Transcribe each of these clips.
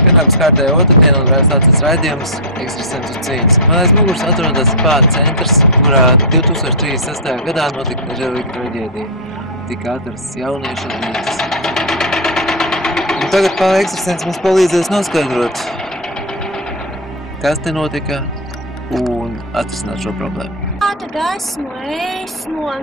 Pienākas kārtēja otrdiena un vēl sācies raidījums Ekstrasensu cīņas. Man aiz muguras atrodas Spāra centrs, kurā 2036. gadā notika nežēlīga traģēdija. Tika atrasts jauniešu līdzes. Un tagad Ekstrasens mums palīdzēs noskaidrot, kas te notika un atrisināt šo problēmu. Tad esmu es no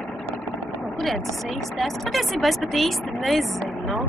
kurienes es īsti esmu? Patiesībā es pat īsti nezinu.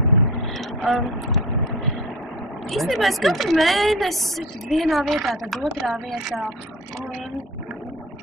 Īstenībā es katru mēnesi vienā vietā, tad otrā vietā.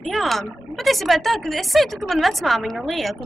Jā, patiesībā ir tā, ka es seju, ka man vecmāmiņa liek.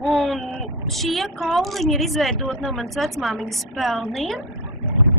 Un šie kauliņi ir izveidoti no manas vecmāmiņas pelniem.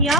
Jā,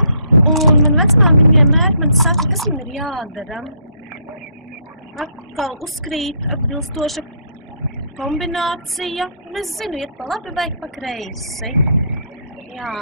un man vecmāmiņa vienmēr man saka, kas man ir jādara. Atkal uzkrīt atbilstoša kombinācija. Un es zinu, iet pa labi vai pa kreisi. Jā.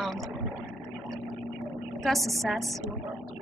Kas es esmu?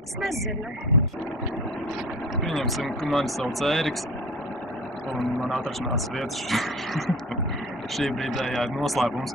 Es nezinu. Pieņemsim, ka mani sauc Ēriks, un man atrašanās vietas šī brīdējā ir noslēpums.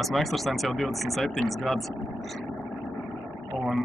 Esmu ekstrasens jau 27 gadus. Un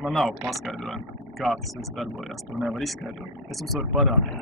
man nav paskaidrojumi, kā tas viss darbojās. To nevar izskaidrot. Es jums varu parādīt.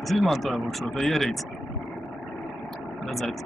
Es izmantoju lūk šo te ierīci. Redzēt,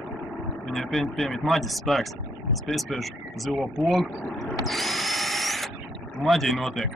viņai piemīt maģis spēks. Es piespiežu zilo pogu, un maģija notiek.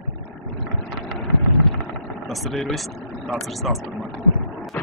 Tas arī ir viss. Tāds ir stāsts par mani.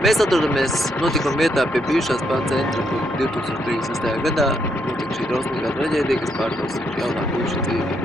Mēs atrodamies notikuma vietā pie bijušā Spāra centra, kur 2036. gadā notika šī drausmīgā traģēdija, kas pārtos jaunā puiša dzīvību.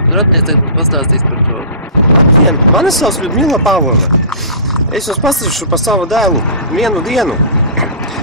Un Ratnieks tagad mums pastāstīs par to. Labdien, mani sauc Ļudmila Pavlova. Es jums pastāstīšu par savu dēlu vienu dienu.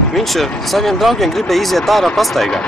Viņš ar saviem draugiem gribēja iziet ārā pastaigā.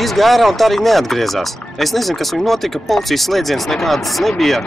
Izgāja ārā un tā arī neatgriezās. Es nezinu, kas viņam notika, policijas slēdziens nekādas nebija.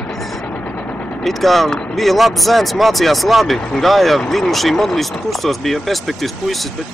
It kā bija labs zēns, mācījās labi un gāja vidmašīnu modelistu kursos, bija perspektīvas puisis, bet,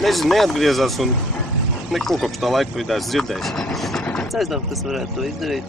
nezinu, neatgriezās un neko kopš tā laika vidēs dzirdējis. Es aizdomāju, kas varētu to izdarīt.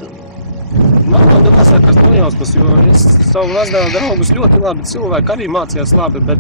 Man domās, kas nojausmas, jo es savu mazdēlu draugus ļoti labi cilvēki arī mācījās labi, bet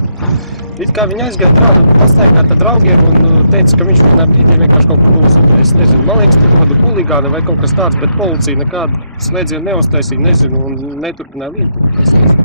it kā viņi aizgāja pastaigāt ar draugiem un teica, ka viņš vienā brīdī vienkārši kaut kur būs. Es nezinu, man liekas, ka kādu huligāna vai kaut kas tāds, bet policija nekādu slēdzienu neuztaisīja, nezinu, un neturpināja lietu. Es nezinu.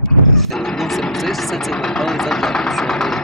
Mums ir visi secināti palīdz atklāt šo lietu.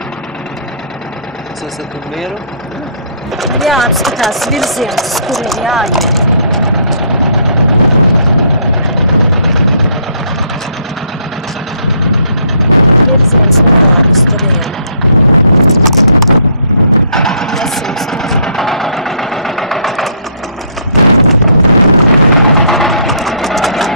Jūs esat un mieru? Jāapskatās virziens, kur ir jāiet. Virziens nekādas turieni.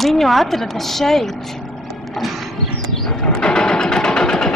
Viņu atrada šeit.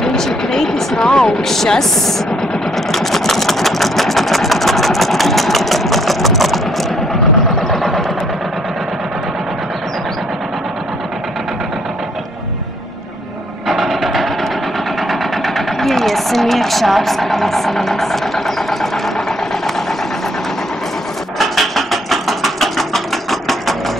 Viņš ir kritis no augšas. Iesim iekšā, apskatīsimies.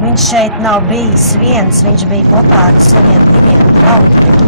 Viņš šeit nav bijis viens, viņš bija kopā ar saviem diviem draugiem.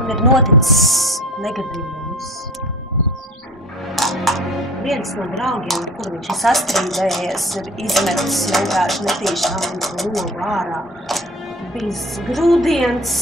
Un ir noticis negadījums. Viens no draugiem, ar kuru viņš ir sastrīdējies, ir izmetis vienkārši netīšām logu ārā. Bijis grūdienis.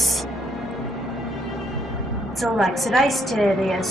Cilvēks ir aizķēries,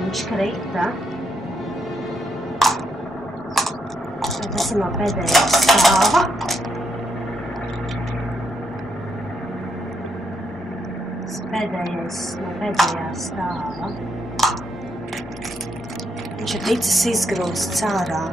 viņš krita. Tas ir no pēdējā stāva. pēdējais no pēdējā stāva. Viņš ir ticis izgrūsts ārā.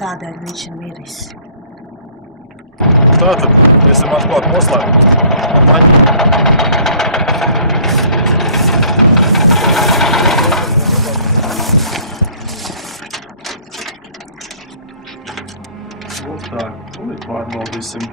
Tādēļ viņš ir miris. Tātad, esam atklāt noslēgumu. Maģi. Tā, tūlīt pārbaudīsim.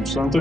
Interesanti.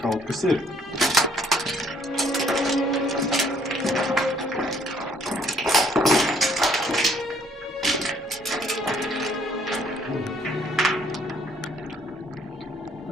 Kaut kas ir.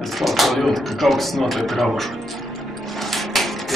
Es kaut kā jūtu, ka kaut kas notiek raušu.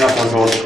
Jāpagauda.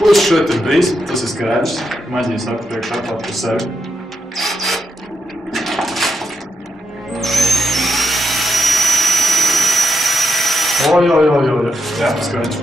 Kurš šeit ir bijis, tas ir skaidrs. Maģija saka priekš atklāt par sevi. Oj. Jā, skaidrs.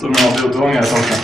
Tur nav divu domājāt augšā.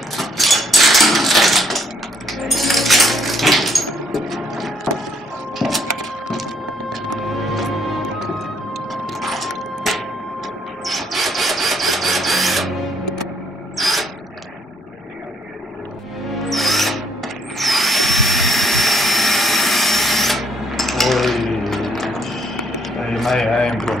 Ejam prom.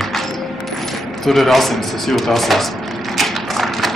Tur ir asins, es jūtu asins.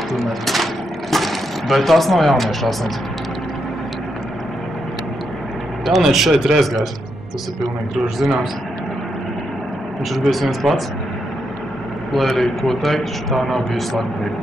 Tur ne. Bet tās nav jauniešu asins. Jaunieši šeit ir aizgājis. Tas ir pilnīgi droši zināms. Viņš ir bijis viens pats. Lai arī ko teikt, tā nav bijusi slepkavība.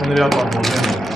Man ir jāpārbauda vienot.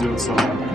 Ļoti savādi.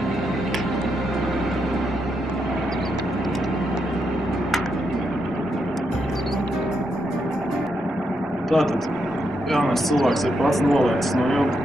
Tātad, jaunais cilvēks ir pats nolēcis no jumta.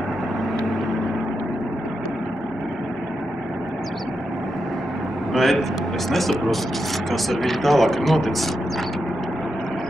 Bet es nesaprotu, kas ar viņu tālāk ir noticis.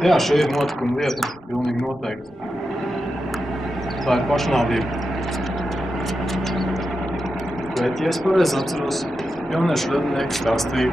Jā, šī ir notikuma vieta, pilnīgi noteikti. Tā ir pašnāvība. Bet, ja es pareizi atceros, jauniešu radinieki stāstīja,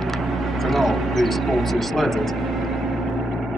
ka nav bijis policijas slēdziens.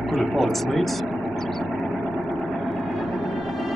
Kur ir palicis līdz?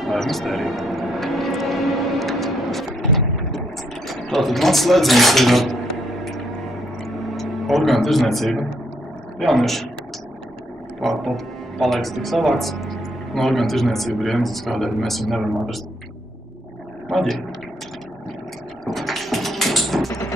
Tā ir mistērija. Tātad mans slēdziens ir orgānu tirzniecība. Jaunieši paliek tik savāks, un orgānu tirzniecība ir iemesls, kādēļ mēs viņu nevaram atrast. Maģija.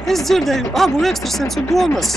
Es dzirdēju abu ekstrasensu domas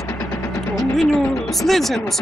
un viņu slēdzienus.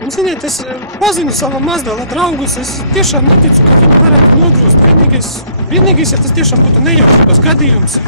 Un, ziniet, es pazinu savu mazdēla draugus, es tiešām neticu, ka viņi varētu nogrūst. Vienīgais, ja tas tiešām būtu nejaušības gadījums.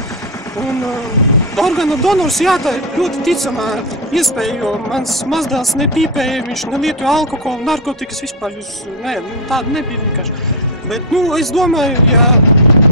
Un orgānu donors, jā, tā ir ļoti ticamā iespēja, jo mans mazdēls nepīpēja, viņš nelietoja alkoholu, narkotikas vispār, tāda nebija vienkārši. Bet, es domāju, ja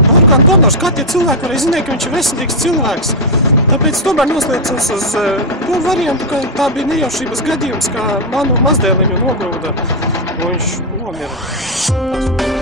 orgānu donors, kā tie cilvēki varēja zināt, ka viņš ir veselīgs cilvēks. Tāpēc tomēr noslēdzos uz to variantu, ka tā bija nejaušības gadījums, kā manu mazdēliņu nogrūda, un viņš nomira.